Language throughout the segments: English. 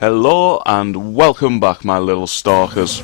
Hello and welcome back, my little stalkers,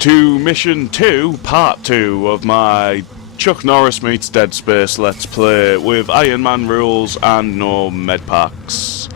to Mission 2, Part 2 of my Chuck Norris meets Dead Space Let's Play with Ironman rules and no medpacks.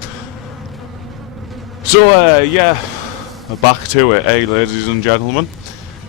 So, yeah, back to it, ladies and gentlemen.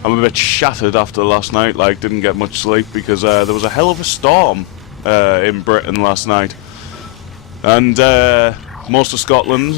I'm a bit shattered after last night, didn't get much sleep because there was a hell of a storm in Britain last night. And, most of Scotland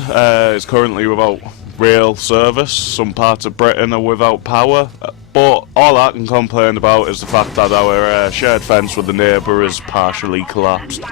is currently without rail service. Some parts of Britain are without power. But all I can complain about is the fact that our shared fence with the neighbour is partially collapsed.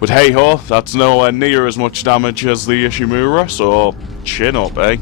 But hey ho, that's nowhere near as much damage as the Ishimura, so chin up, eh?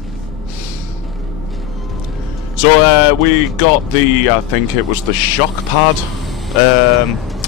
So we got the, I think it was the shock pad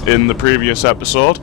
in the previous episode.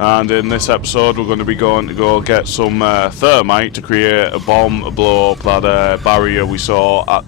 And in this episode we're going to be going to go get some thermite to create a bomb to blow up that barrier we saw at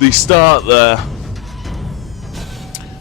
the start there.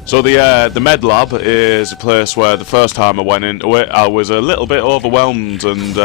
So the med lab is a place where the first time I went into it I was a little bit overwhelmed and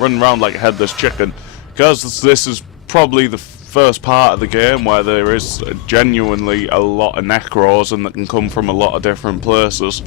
running around like a headless chicken, because this is probably the first part of the game where there is genuinely a lot of necros and that can come from a lot of different places.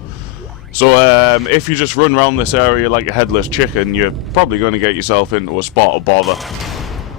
So if you just run around this area like a headless chicken, you're probably going to get yourself into a spot of bother.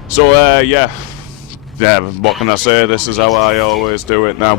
So yeah, what can I say, this is how I always do it now.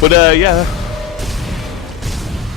But yeah,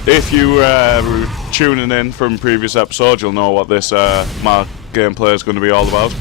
if you were tuning in from previous episodes, you'll know what this my gameplay is going to be all about,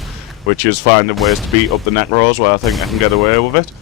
which is finding ways to beat up the necros where I think I can get away with it.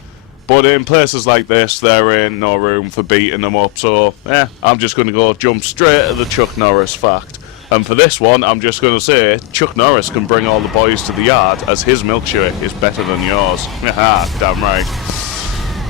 But in places like this, there ain't no room for beating them up, so yeah, I'm just going to go jump straight to the Chuck Norris fact. And for this one, I'm just going to say, Chuck Norris can bring all the boys to the yard as his milkshake is better than yours. Haha, damn right.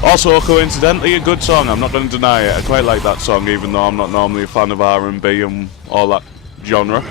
Also, coincidentally, a good song, I'm not going to deny it. I quite like that song, even though I'm not normally a fan of R&B and all that genre.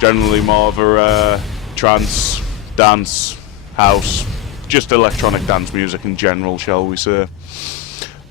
Generally more of a trance, dance, house, just electronic dance music in general, shall we say.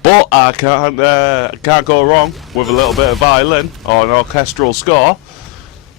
But I can't go wrong with a little bit of violin or an orchestral score.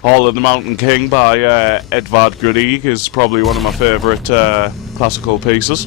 Hall of the Mountain King by Edvard Grieg is probably one of my favourite classical pieces.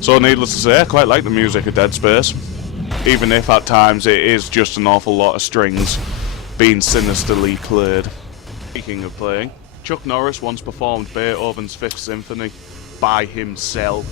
So needless to say, I quite like the music of Dead Space, even if at times it is just an awful lot of strings being sinisterly played. Speaking of playing, Chuck Norris once performed Beethoven's Fifth Symphony by himself.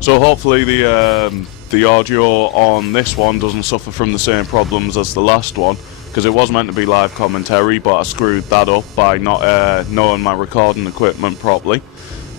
So hopefully the audio on this one doesn't suffer from the same problems as the last one, because it was meant to be live commentary, but I screwed that up by not knowing my recording equipment properly.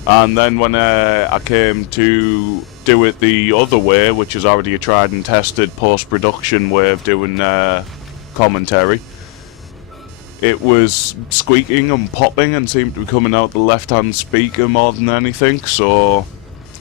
And then when I came to do it the other way, which is already a tried and tested post-production way of doing commentary, it was squeaking and popping and seemed to be coming out the left-hand speaker more than anything, so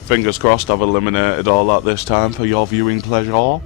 fingers crossed I've eliminated all that this time for your viewing pleasure. Now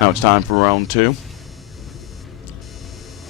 it's time for round 2.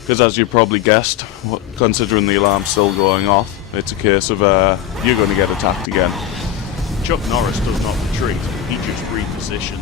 Because as you probably guessed, considering the alarm's still going off, it's a case of you're going to get attacked again. Chuck Norris does not retreat, he just repositions.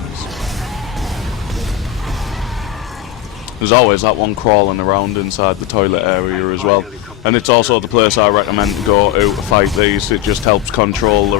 There's always that one crawling around inside the toilet area as well. And it's also the place I recommend to go to fight these. It just helps control the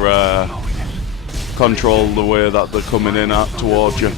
way that they're coming in at towards you.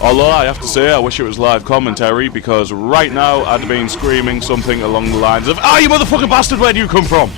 Although I have to say, I wish it was live commentary, because right now I'd been screaming something along the lines of, "Ah, you motherfucking bastard, where do you come from?"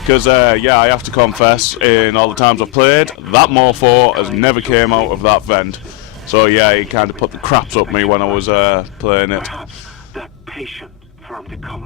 Because, yeah, I have to confess, in all the times I've played, that mofo has never came out of that vent. So, yeah, he kind of put the craps up me when I was playing it.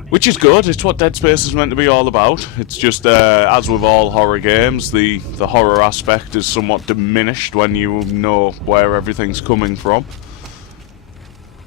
Which is good, it's what Dead Space is meant to be all about. It's just, as with all horror games, the horror aspect is somewhat diminished when you know where everything's coming from.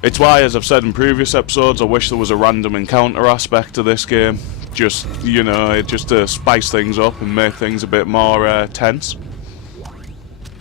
It's why, as I've said in previous episodes, I wish there was a random encounter aspect to this game. Just, you know, just to spice things up and make things a bit more tense.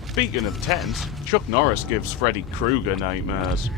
Speaking of tense, Chuck Norris gives Freddy Krueger nightmares.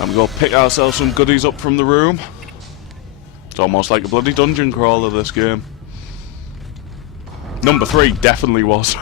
I'm going to pick ourselves some goodies up from the room. It's almost like a bloody dungeon crawler, this game. Number 3 definitely was.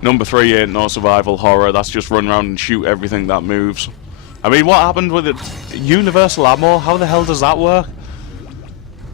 Number 3 ain't no survival horror, that's just run around and shoot everything that moves. I mean, what happened with it? Universal ammo? How the hell does that work?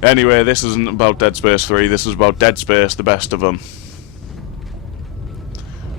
Anyway, this isn't about Dead Space 3, this is about Dead Space, the best of them.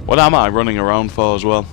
What am I running around for as well?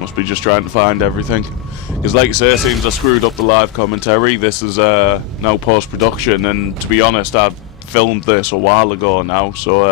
Must be just trying to find everything. Because like you say, it seems I screwed up the live commentary. This is now post-production, and to be honest, I've filmed this a while ago now, so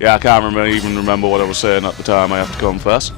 yeah, I can't even remember what I was saying at the time, I have to confess.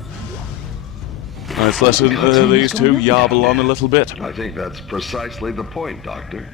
Let's listen to these two yarble on a little bit. I think that's precisely the point, Doctor.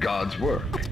God's work.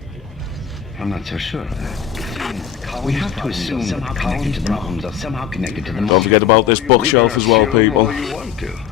I'm not so sure of that. We have to assume that connected to the problems are somehow connected to the Don't forget about this bookshelf as well, people.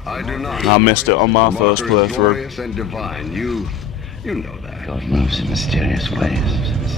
I do not. I missed it on my first playthrough. Glorious and divine. You know that. God moves in mysterious ways.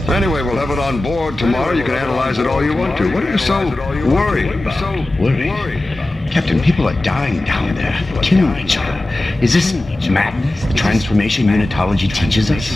Anyway, we'll have it on board tomorrow. You can analyze it all you want to. What are you so worried about? Worried? Captain, people are dying down there, killing each other. Is this madness? The transformation unitology teaches us?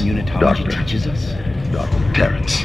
Terrence.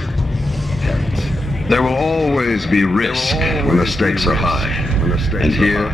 There will always be risk when the stakes are high. And here,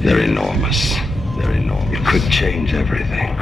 they're enormous. It could change everything.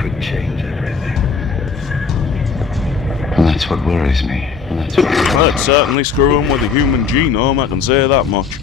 Well, that's what worries me. Well, it's certainly screwing with the human genome, I can say that much.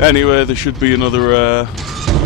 Anyway, there should be another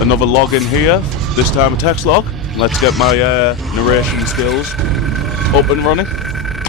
log in here, this time a text log. Let's get my narration skills up and running,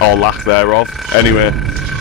or lack thereof. Anyway,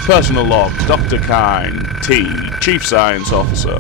personal log, Dr. Kine, T, Chief Science Officer.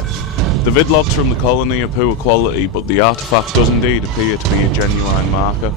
The vidlogs from the colony are poor quality, but the artifact does indeed appear to be a genuine marker.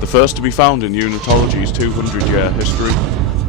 The first to be found in Unitology's 200-year history.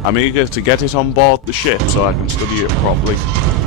I'm eager to get it on board the ship so I can study it properly.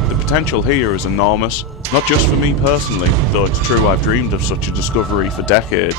The potential here is enormous, not just for me personally, though it's true I've dreamed of such a discovery for decades,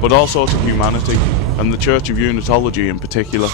but also to humanity, and the Church of Unitology in particular.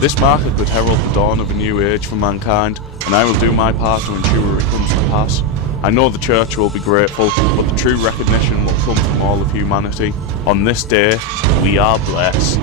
This marker could herald the dawn of a new age for mankind, and I will do my part to ensure it comes to pass. I know the Church will be grateful, but the true recognition will come from all of humanity. On this day, we are blessed.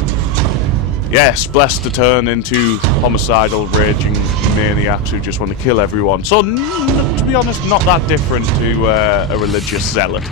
Yes, blessed to turn into homicidal, raging maniacs who just want to kill everyone. So, to be honest, not that different to a religious zealot.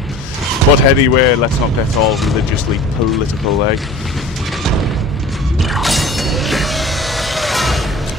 But anyway, let's not get all religiously political, eh?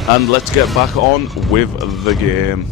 And let's get back on with the game.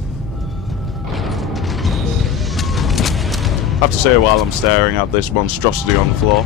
I have to say, while I'm staring at this monstrosity on the floor,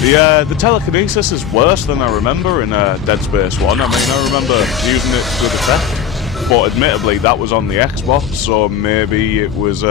the telekinesis is worse than I remember in Dead Space 1. I mean, I remember using it with effect, but admittedly that was on the Xbox, so maybe it was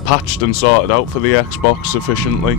patched and sorted out for the Xbox sufficiently.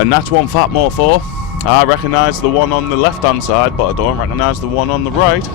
And that's one fat mofo. I recognise the one on the left-hand side, but I don't recognise the one on the right.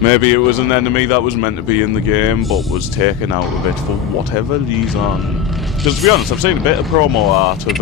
Maybe it was an enemy that was meant to be in the game, but was taken out of it for whatever reason. Because to be honest, I've seen a bit of promo art of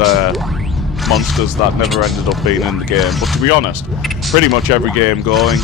monsters that never ended up being in the game. But to be honest, pretty much every game going,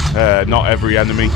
not every enemy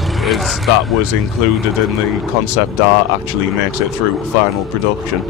that was included in the concept art actually makes it through final production.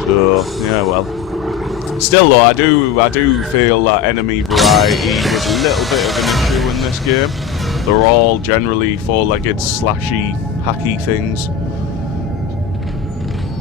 So, yeah, well. Still though, I do feel that enemy variety is a little bit of an issue in this game. They're all generally four-legged, slashy, hacky things.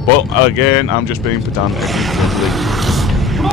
But again, I'm just being pedantic and friendly. Come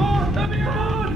on, let me out!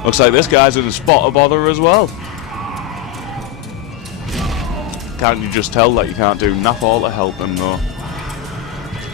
No! Looks like this guy's in a spot of bother as well. Can't you just tell that you can't do nap all to help him though?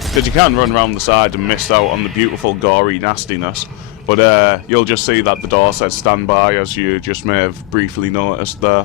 Because you can run around the side and miss out on the beautiful, gory nastiness. But you'll just see that the door says stand by, as you just may have briefly noticed there.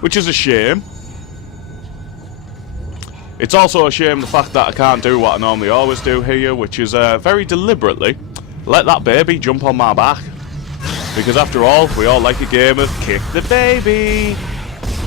Which is a shame. It's also a shame the fact that I can't do what I normally always do here, which is very deliberately let that baby jump on my back. Because after all, we all like a game of kick the baby.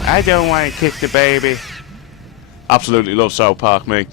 I don't want to kick the baby. Absolutely love South Park, me.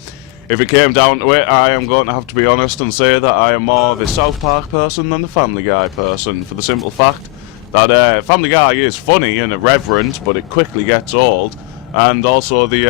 If it came down to it, I am going to have to be honest and say that I am more of a South Park person than the Family Guy person, for the simple fact that Family Guy is funny and irreverent, but it quickly gets old, and also the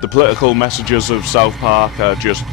The political messages of South Park are just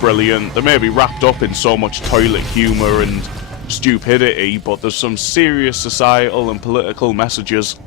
brilliant. They may be wrapped up in so much toilet humour and stupidity, but there's some serious societal and political messages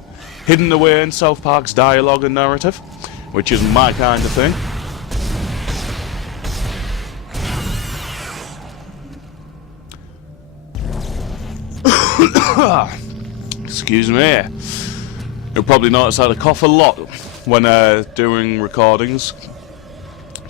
hidden away in South Park's dialogue and narrative, which is my kind of thing. Excuse me. You'll probably notice I cough a lot when doing recordings,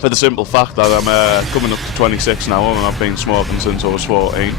for the simple fact that I'm coming up to 26 now and I've been smoking since I was 14.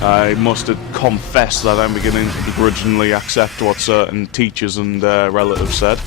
I must confess that I'm beginning to begrudgingly accept what certain teachers and relatives said.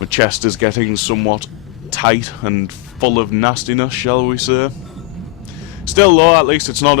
My chest is getting somewhat tight and full of nastiness, shall we say. Still though, at least it's not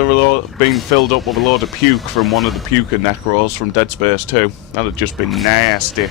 being filled up with a load of puke from one of the puker necros from Dead Space 2. That'd just be nasty.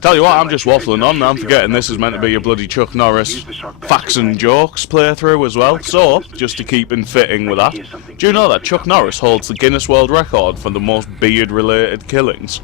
Tell you what, I'm just waffling on. I'm forgetting this is meant to be a bloody Chuck Norris facts and jokes playthrough as well. So, just to keep in fitting with that, do you know that Chuck Norris holds the Guinness World Record for the most beard-related killings?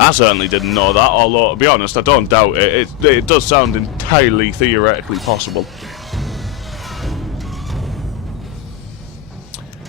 I certainly didn't know that, although, to be honest, I don't doubt it. It does sound entirely theoretically possible.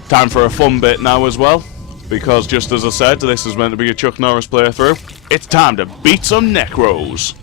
Time for a fun bit now as well, because just as I said, this is meant to be a Chuck Norris playthrough. It's time to beat some Necros.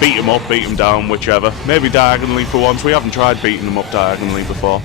Beat them up, beat them down, whichever. Maybe diagonally for once. We haven't tried beating them up diagonally before.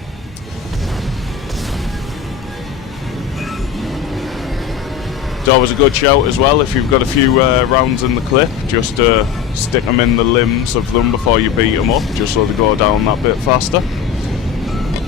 It's always a good shout as well if you've got a few rounds in the clip, just to stick them in the limbs of them before you beat them up, just so they go down that bit faster.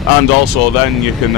And also then you can,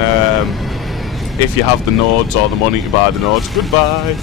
if you have the nodes or the money to buy the nodes, goodbye,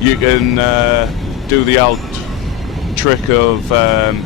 you can do the old trick of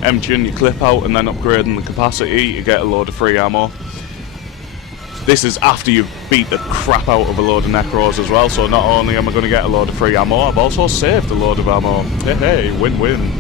emptying your clip out and then upgrading the capacity to get a load of free ammo. This is after you've beat the crap out of a load of Necros as well, so not only am I going to get a load of free ammo, I've also saved a load of ammo. Hey, hey, win-win.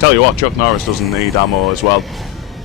Tell you what, Chuck Norris doesn't need ammo as well.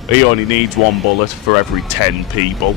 He only needs one bullet for every 10 people.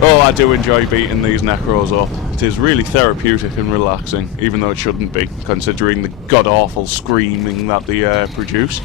Oh, I do enjoy beating these Necros up. It is really therapeutic and relaxing, even though it shouldn't be, considering the god-awful screaming that they produce.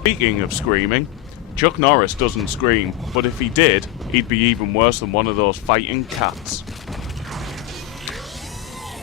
Speaking of screaming, Chuck Norris doesn't scream, but if he did, he'd be even worse than one of those fighting cats.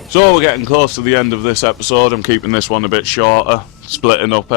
So we're getting close to the end of this episode. I'm keeping this one a bit shorter, splitting up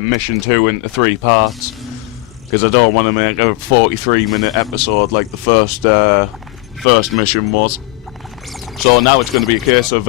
Mission 2 into 3 parts, because I don't want to make a 43-minute episode like the first mission was. So now it's going to be a case of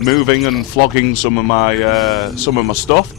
moving and flogging some of my stuff,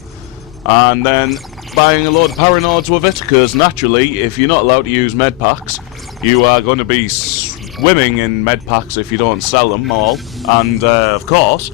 and then buying a load of paranoids with it, because naturally, if you're not allowed to use medpacks, you are going to be swimming in medpacks if you don't sell them all. And of course,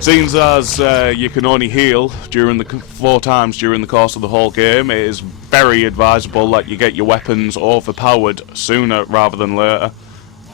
seeing as you can only heal during the 4 times during the course of the whole game, it is very advisable that you get your weapons overpowered sooner rather than later.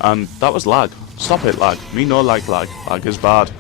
And that was lag. Stop it, lag. Me no like lag. Lag is bad.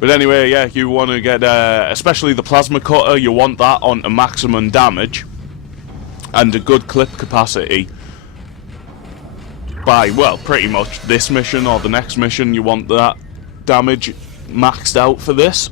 But anyway, yeah, you want to get, especially the plasma cutter, you want that on to maximum damage and a good clip capacity. By, well, pretty much this mission or the next mission, you want that damage maxed out for this.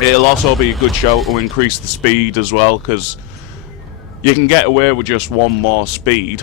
It'll also be a good shout to increase the speed as well, because you can get away with just 1 more speed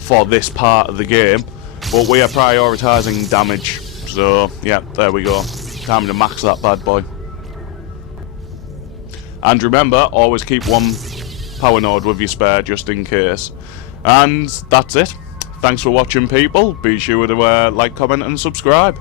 for this part of the game, but we are prioritising damage. So, yeah, there we go. Time to max that bad boy. And remember, always keep 1 power node with your spare just in case. And that's it. Thanks for watching, people. Be sure to like, comment and subscribe.